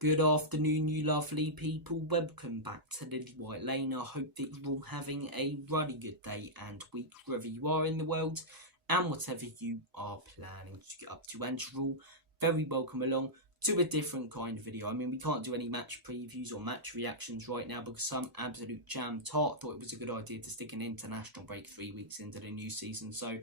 Good afternoon, you lovely people. Welcome back to Lilywhite Lane. I hope that you're all having a really good day and week wherever you are in the world and whatever you are planning to get up to. And you're all very welcome along to a different kind of video. I mean, we can't do any match previews or match reactions right now because I'm absolute jam-tart. Thought it was a good idea to stick an international break 3 weeks into the new season. So,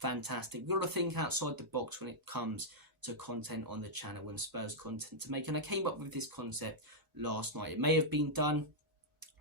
fantastic. We've got to think outside the box when it comes to content on the channel and Spurs content to make, and I came up with this concept last night. It may have been done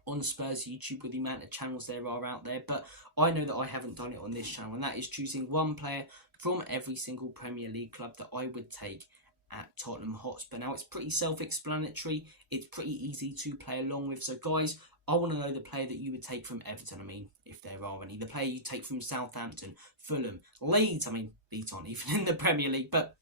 on Spurs YouTube with the amount of channels there are out there, but I know that I haven't done it on this channel, and that is choosing one player from every single Premier League club that I would take at Tottenham Hotspur. Now, it's pretty self-explanatory, it's pretty easy to play along with. So guys, I want to know the player that you would take from Everton, I mean, if there are any. The player you take from Southampton, Fulham, Leeds, I mean, Leeds aren't even in the Premier League, but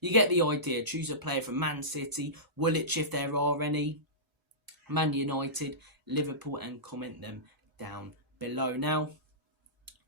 you get the idea. Choose a player from Man City, Woolwich if there are any, Man United, Liverpool, and comment them down below. Now,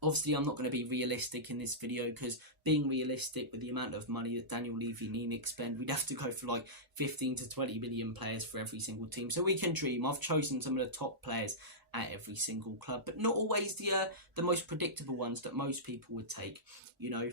obviously, I'm not going to be realistic in this video because being realistic with the amount of money that Daniel Levy and Enoch spend, we'd have to go for like 15 to 20 million players for every single team. So we can dream. I've chosen some of the top players at every single club, but not always the most predictable ones that most people would take, you know,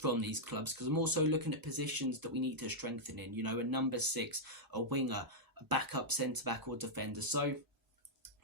from these clubs, because I'm also looking at positions that we need to strengthen in, you know, a number 6, a winger, a backup centre-back or defender. So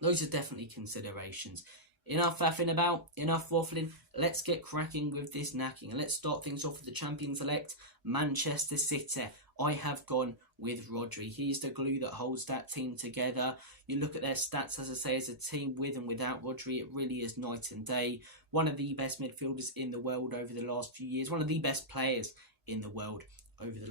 those are definitely considerations. Enough faffing about, enough waffling. Let's get cracking with this knacking, and let's start things off with the champions-elect, Manchester City. I have gone with Rodri. He's the glue that holds that team together. You look at their stats, as I say, as a team with and without Rodri, it really is night and day. One of the best midfielders in the world over the last few years. One of the best players in the world over the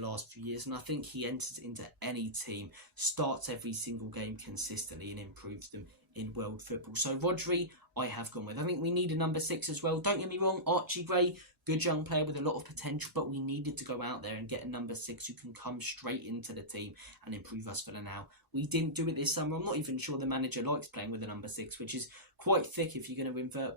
last few years. And I think he enters into any team, starts every single game consistently and improves them in world football. So Rodri, I have gone with. I think we need a number 6 as well. Don't get me wrong, Archie Gray, good young player with a lot of potential, but we needed to go out there and get a number 6 who can come straight into the team and improve us for the now. We didn't do it this summer. I'm not even sure the manager likes playing with a number 6, which is quite thick if you're going to invert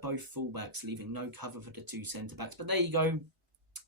both fullbacks, leaving no cover for the 2 centre-backs. But there you go.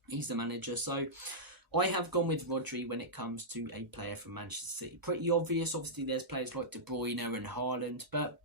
He's the manager. So I have gone with Rodri when it comes to a player from Manchester City. Pretty obvious. Obviously, there's players like De Bruyne and Haaland, but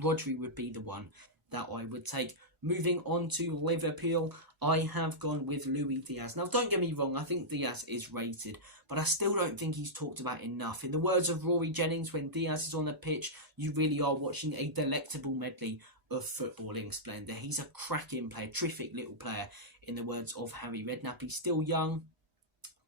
Rodri would be the one that I would take. Moving on to Liverpool, I have gone with Luis Diaz. Now, don't get me wrong, I think Diaz is rated, but I still don't think he's talked about enough. In the words of Rory Jennings, when Diaz is on the pitch, you really are watching a delectable medley of footballing splendour. He's a cracking player, terrific little player, in the words of Harry Redknapp. He's still young,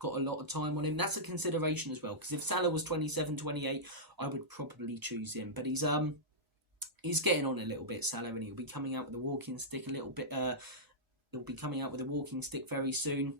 got a lot of time on him. That's a consideration as well, because if Salah was 27, 28, I would probably choose him. But he's getting on a little bit, Salah, and he'll be coming out with a walking stick a little bit. He'll be coming out with a walking stick very soon.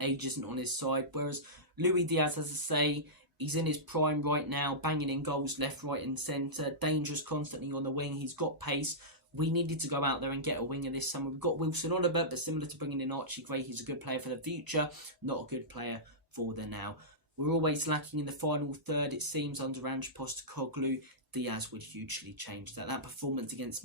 Age isn't on his side. Whereas Luis Diaz, as I say, he's in his prime right now, banging in goals left, right and centre. Dangerous constantly on the wing. He's got pace. We needed to go out there and get a winger this summer. We've got Wilson Oliver, but similar to bringing in Archie Gray, he's a good player for the future, not a good player for the now. We're always lacking in the final third, it seems, under Ange Postecoglou. Diaz would hugely change that. That performance against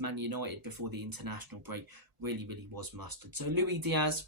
Man United before the international break really was mustard. So Luis Diaz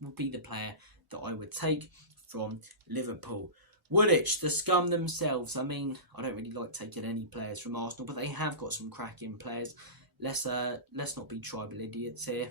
would be the player that I would take from Liverpool. Woolwich, the scum themselves. I mean, I don't really like taking any players from Arsenal, but they have got some cracking players. Let's not be tribal idiots here.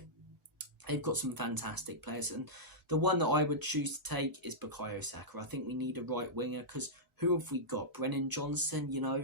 They've got some fantastic players, and the one that I would choose to take is Bukayo Saka. I think we need a right winger, because who have we got? Brennan Johnson, you know,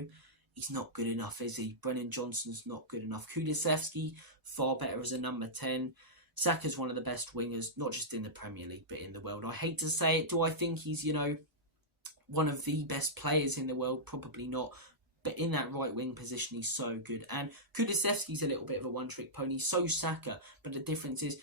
he's not good enough, is he? Brennan Johnson's not good enough. Kulusevski, far better as a number 10. Saka's one of the best wingers, not just in the Premier League, but in the world. I hate to say it. Do I think he's, you know, one of the best players in the world? Probably not. But in that right wing position, he's so good. And Kulusevski's a little bit of a one-trick pony. So Saka. But the difference is,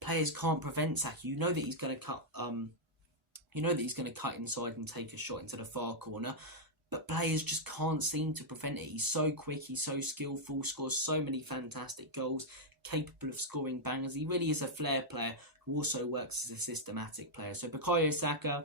players can't prevent Saka. You know that he's going to cut. You know that he's going to cut inside and take a shot into the far corner. But players just can't seem to prevent it. He's so quick. He's so skillful. Scores so many fantastic goals. Capable of scoring bangers. He really is a flair player who also works as a systematic player. So Bukayo Saka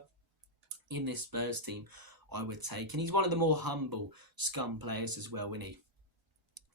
in this Spurs team, I would take. And he's one of the more humble scum players as well, isn't he?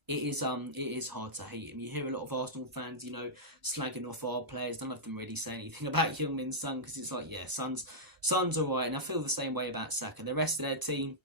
It is hard to hate him. You hear a lot of Arsenal fans, you know, slagging off our players. None of them really say anything about Heung-min Son, because it's like, yeah, Son's Son's alright, and I feel the same way about Saka. The rest of their team,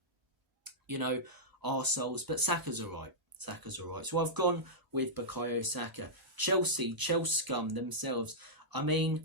you know, arseholes, but Saka's alright. Saka's alright. So I've gone with Bukayo Saka. Chelsea scum themselves. I mean,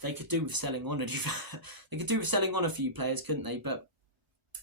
they could do with selling on a few players, couldn't they? But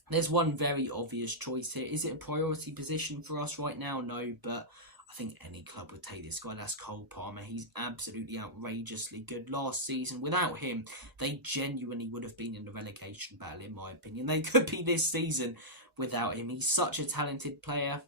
there's one very obvious choice here. Is it a priority position for us right now? No, but I think any club would take this guy. That's Cole Palmer. He's absolutely outrageously good. Last season, without him, they genuinely would have been in the relegation battle, in my opinion. They could be this season without him. He's such a talented player.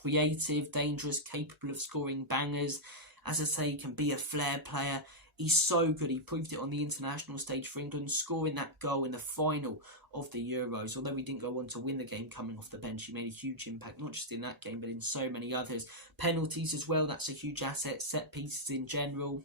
Creative, dangerous, capable of scoring bangers. As I say, he can be a flair player. He's so good. He proved it on the international stage for England, scoring that goal in the final of the Euros. Although he didn't go on to win the game coming off the bench, he made a huge impact, not just in that game, but in so many others. Penalties as well, that's a huge asset. Set pieces in general.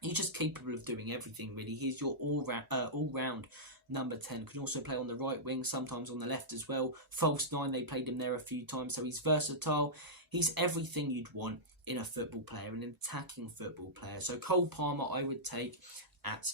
He's just capable of doing everything, really. He's your all-round number 10. Can also play on the right wing, sometimes on the left as well. False 9, they played him there a few times, so he's versatile. He's everything you'd want in a football player, an attacking football player. So Cole Palmer I would take at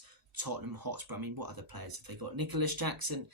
Tottenham Hotspur. I mean, what other players have they got? Nicholas Jackson,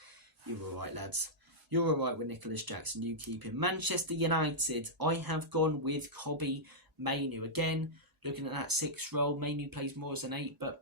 you're alright, lads. You're alright with Nicholas Jackson, you keep him. Manchester United, I have gone with Kobbie Mainoo. Again, looking at that 6th role, Mainoo plays more as an 8, but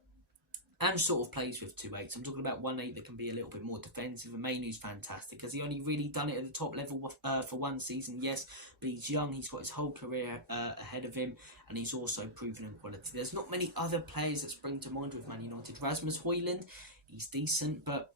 and sort of plays with 2 8s. I'm talking about 1 8 that can be a little bit more defensive, and Mainoo's fantastic because he only really done it at the top level for 1 season, yes, but he's young, he's got his whole career ahead of him, and he's also proven in quality. There's not many other players that spring to mind with Man United. Rasmus Højlund, he's decent, but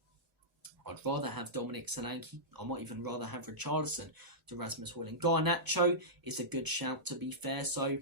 I'd rather have Dominic Solanke. I might even rather have Richarlison to Rasmus Højlund. Garnacho is a good shout, to be fair, so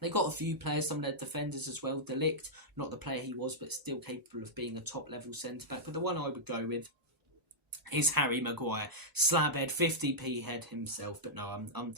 they got a few players, some of their defenders as well. De Ligt, not the player he was, but still capable of being a top-level centre-back. But the one I would go with is Harry Maguire. Slabhead, 50p head himself. But no, I'm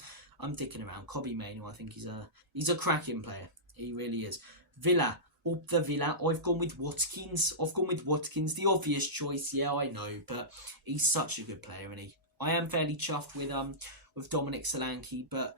dicking around. Kobbie Mainoo, I think he's a cracking player. He really is. Villa, up the Villa. I've gone with Watkins. The obvious choice, yeah, I know, but he's such a good player, isn't he? I am fairly chuffed with Dominic Solanke, but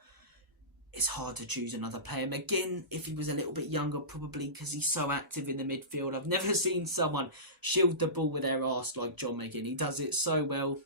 it's hard to choose another player. McGinn, if he was a little bit younger, probably because he's so active in the midfield. I've never seen someone shield the ball with their arse like John McGinn. He does it so well.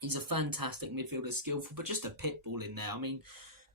He's a fantastic midfielder, skillful, but just a pit bull in there. I mean,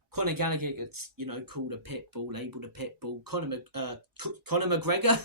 Conor Gallagher gets, called a pit bull, labelled a pit bull. Conor McGregor,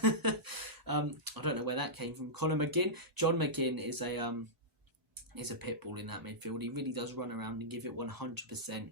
I don't know where that came from. Conor McGinn, John McGinn is a pit bull in that midfield. He really does run around and give it 100%.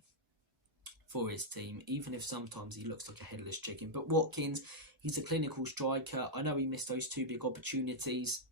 For his team, even if sometimes he looks like a headless chicken. But Watkins, he's a clinical striker. I know he missed those 2 big opportunities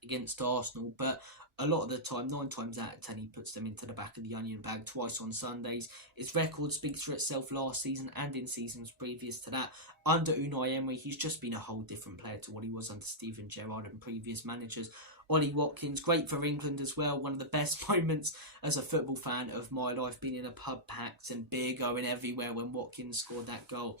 against Arsenal, but a lot of the time, 9 times out of 10, he puts them into the back of the onion bag twice on Sundays. His record speaks for itself last season and in seasons previous to that. Under Unai Emery, he's just been a whole different player to what he was under Steven Gerrard and previous managers. Ollie Watkins, great for England as well. One of the best moments as a football fan of my life, being in a pub packed and beer going everywhere when Watkins scored that goal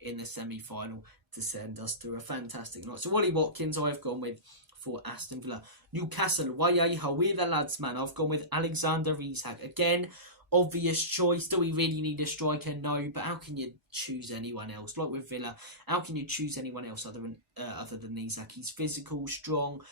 in the semi-final to send us through a fantastic night. So Ollie Watkins, I've gone with for Aston Villa. Newcastle, how we the lads, man. I've gone with Alexander Isak. Again, obvious choice. Do we really need a striker? No, but how can you choose anyone else? Like with Villa, how can you choose anyone else other than Isak? He's physical, strong,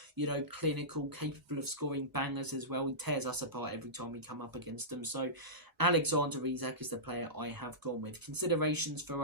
clinical, capable of scoring bangers as well. He tears us apart every time we come up against them. So Alexander Isak is the player I have gone with. Considerations for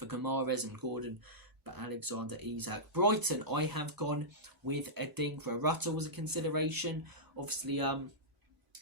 Guimaraes and Gordon, but Alexander Isak. Brighton, I have gone with Adingra. Rutter was a consideration. Obviously,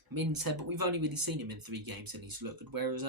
Minter, but we've only really seen him in 3 games and he's looked good, whereas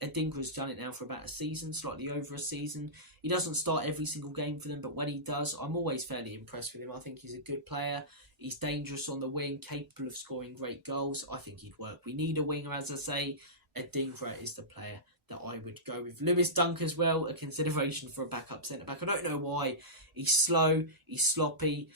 Adingra's done it now for about a season, slightly over a season. He doesn't start every single game for them, but when he does, I'm always fairly impressed with him. I think he's a good player. He's dangerous on the wing, capable of scoring great goals. I think he'd work. We need a winger, as I say. Adingra is the player that I would go with. Lewis Dunk as well, a consideration for a backup centre-back. I don't know why. He's slow, he's sloppy,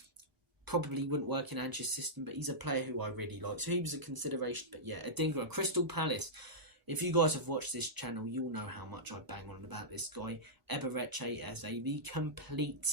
probably wouldn't work in Ange's system, but he's a player who I really like. So he was a consideration. But yeah, Adingra, Crystal Palace. If you guys have watched this channel, you'll know how much I bang on about this guy. Eberechi Eze, the complete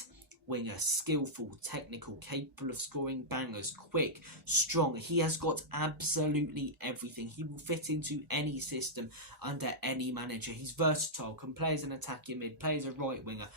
winger, skillful, technical, capable of scoring bangers, quick, strong. He has got absolutely everything. He will fit into any system under any manager. He's versatile, can play as an attacking mid, play as a right winger.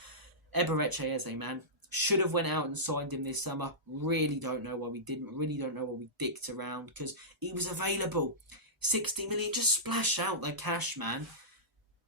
Eberechi Eze, man, Should have went out and signed him this summer. Really don't know why we didn't. Really don't know why we dicked around, because he was available. 60 million, just splash out the cash, man.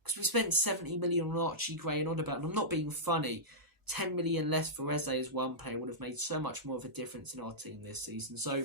Because we spent 70 million on Archie Gray and Odegaard, and I'm not being funny. 10 million less for Eze as one player would have made so much more of a difference in our team this season. So,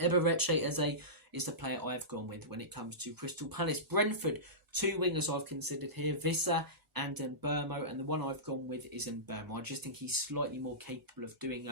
Eberechi Eze is the player I've gone with when it comes to Crystal Palace. Brentford, 2 wingers I've considered here, Visser and Mbermo, and the one I've gone with is Mbermo. I just think he's slightly more capable of doing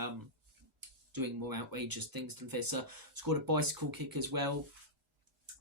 more outrageous things than Visser. Scored a bicycle kick as well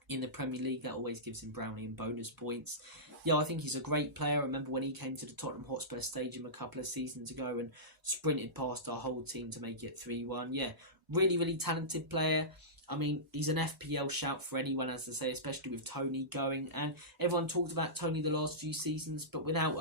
in the Premier League. That always gives him brownie and bonus points. Yeah, I think he's a great player. I remember when he came to the Tottenham Hotspur Stadium a couple of seasons ago and sprinted past our whole team to make it 3-1. Yeah, really, really talented player. I mean, he's an FPL shout for anyone, as I say, especially with Tony going. And everyone talked about Tony the last few seasons, but without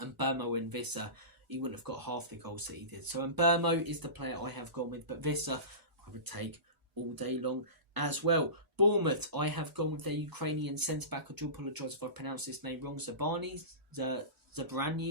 Mbermo and Visser, he wouldn't have got half the goals that he did. So Mbermo is the player I have gone with, but Visser I would take all day long as well. Bournemouth, I have gone with their Ukrainian centre-back. I do apologise if I pronounce his name wrong. Zabrani,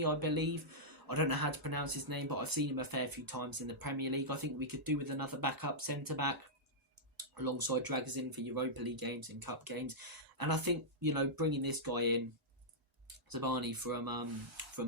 I believe. I don't know how to pronounce his name, but I've seen him a fair few times in the Premier League. I think we could do with another backup centre-back alongside Dragazin for Europa League games and Cup games. And I think, bringing this guy in, Zabani from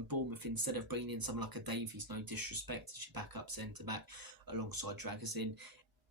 Bournemouth, instead of bringing in someone like a Davies, no disrespect, as your backup centre-back alongside Dragazin,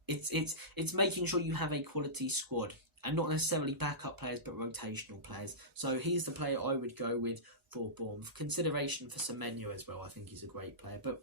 it's making sure you have a quality squad and not necessarily backup players but rotational players. So he's the player I would go with for Bournemouth. Consideration for Semenyo as well. I think he's a great player, but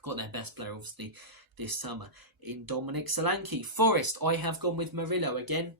got their best player obviously this summer in Dominic Solanke. Forest, I have gone with Murillo again.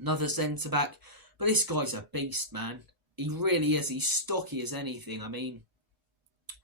Another centre back, but this guy's a beast, man. He really is. He's stocky as anything. I mean,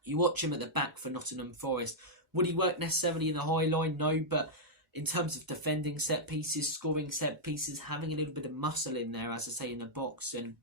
you watch him at the back for Nottingham Forest. Would he work necessarily in the high line? No, but in terms of defending set pieces, scoring set pieces, having a little bit of muscle in there, as I say, in the box and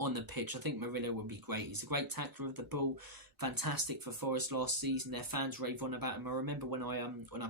on the pitch, I think Murillo would be great. He's a great tackler of the ball. Fantastic for Forest last season. Their fans rave on about him. I remember when I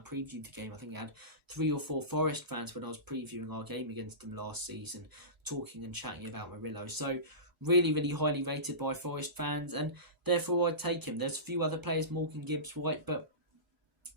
previewed the game, I think I had 3 or 4 Forest fans when I was previewing our game against them last season, talking and chatting about Murillo. So really, really highly rated by Forest fans, and therefore I'd take him. There's a few other players, Morgan Gibbs-White, but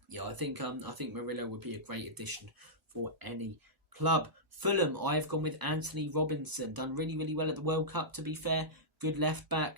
yeah, I think Murillo would be a great addition for any club. Fulham, I've gone with Anthony Robinson. Done really, really well at the World Cup, to be fair. Good left back,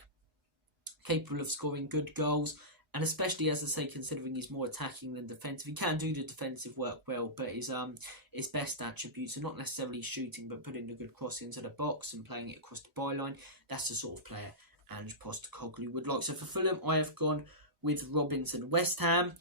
capable of scoring good goals, and especially, as I say, considering he's more attacking than defensive. He can do the defensive work well, but his best attributes are not necessarily shooting, but putting a good cross into the box and playing it across the byline. That's the sort of player Ange Postecoglou would like. So for Fulham, I have gone with Robinson. West Ham,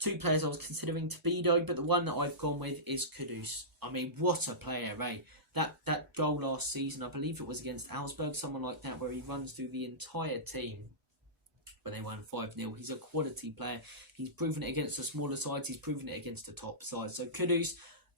2 players I was considering Tobido, but the one that I've gone with is Kudus. I mean, what a player, eh? That goal last season, I believe it was against Augsburg, someone like that, where he runs through the entire team when they won 5-0. He's a quality player. He's proven it against the smaller sides. He's proven it against the top sides. So Kudus,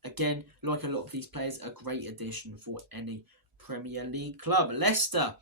again, like a lot of these players, a great addition for any Premier League club. Leicester,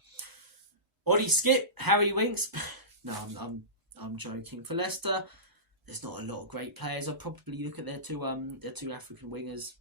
Ollie Skip, Harry Winks. No, I'm joking. For Leicester, there's not a lot of great players. I'd probably look at their two African wingers.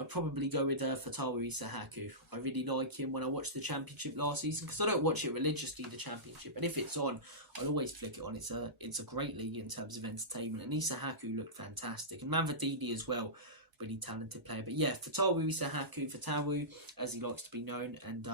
I'd probably go with Fatawi Sahaku. I really like him. When I watched the Championship last season, because I don't watch it religiously, the Championship, and if it's on, I'll always flick it on. It's a great league in terms of entertainment, and Isahaku looked fantastic, and Manfredini as well, really talented player. But yeah, Fatawi Fatawu, as he likes to be known, and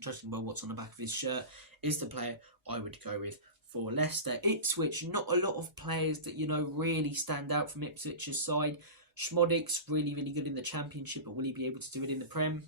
judging by what's on the back of his shirt, is the player I would go with for Leicester. Ipswich, not a lot of players that really stand out from Ipswich's side. Schmodik's really, really good in the Championship, but will he be able to do it in the Prem?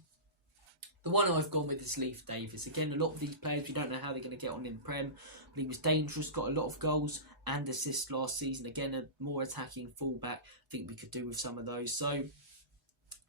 The one I've gone with is Leif Davis. Again, a lot of these players, we don't know how they're going to get on in the Prem, but he was dangerous, got a lot of goals and assists last season. Again, a more attacking fullback. I think we could do with some of those. So,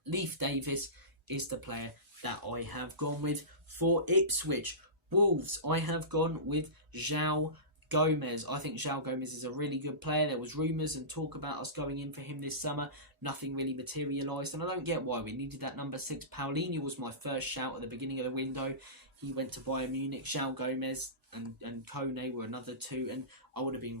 Leif Davis is the player that I have gone with for Ipswich. Wolves, I have gone with João Gomez. I think João Gomez is a really good player. There was rumours and talk about us going in for him this summer. Nothing really materialised, and I don't get why. We needed that number 6. Paulinho was my first shout at the beginning of the window. He went to Bayern Munich. João Gomez and Kone were another 2, and I would have been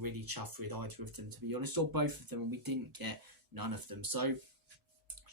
really chuffed with either of them, to be honest, or both of them, and we didn't get none of them. So,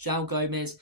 João Gomez,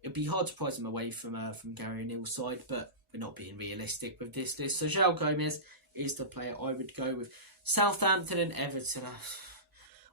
it'd be hard to prize him away from Gary O'Neill's side, but we're not being realistic with this list. So João Gomez is the player I would go with. Southampton and Everton.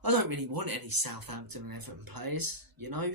I don't really want any Southampton and Everton players, you know.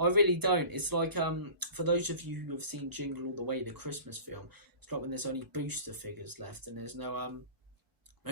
I really don't. It's like for those of you who have seen Jingle All the Way, the Christmas film, it's like when there's only booster figures left and there's no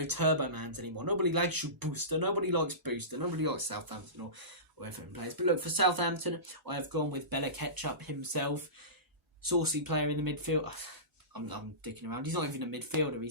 Turbo Mans anymore. Nobody likes your booster. Nobody likes booster. Nobody likes Southampton or Everton players. But look, for Southampton, I have gone with Bella Ketchup himself. Saucy player in the midfield. I'm dicking around. He's not even a midfielder.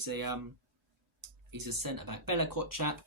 He's a centre back. Bella Ketchup,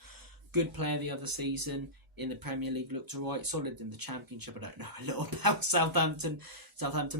good player the other season in the Premier League, looked alright, solid in the Championship. I don't know a little about Southampton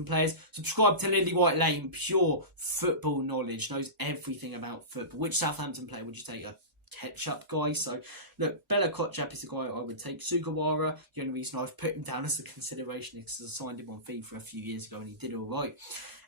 players. Subscribe to Lilywhite Lane, pure football knowledge, knows everything about football. Which Southampton player would you take? A Ketchup guy? So look, Bella Ketchup is the guy I would take. Sugawara, the only reason I've put him down as a consideration is because I signed him on FIFA a few years ago and he did alright.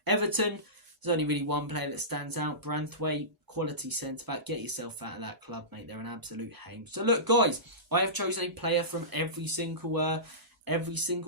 Everton, there's only really one player that stands out. Branthwaite, quality centre-back. Get yourself out of that club, mate. They're an absolute haim. So look, guys, I have chosen a player from every single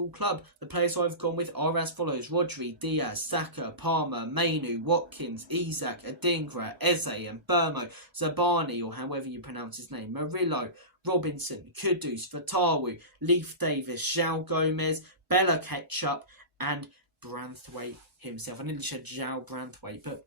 club. The players I've gone with are as follows: Rodri, Diaz, Saka, Palmer, Mainu, Watkins, Isak, Adingra, Eze and Burmo, Zabani, or however you pronounce his name, Murillo, Robinson, Kudus, Fatawu, Leif Davis, João Gomez, Bella Ketchup, and Branthwaite himself. I nearly said João Branthwaite, but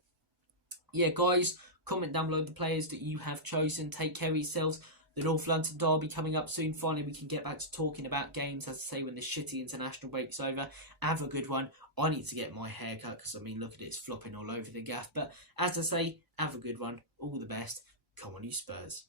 yeah, guys, comment down below the players that you have chosen. Take care of yourselves. The North London derby coming up soon. Finally, we can get back to talking about games, as I say, when the shitty international break's over. Have a good one. I need to get my hair cut because, I mean, look at it, it's flopping all over the gaff. But as I say, have a good one. All the best. Come on, you Spurs.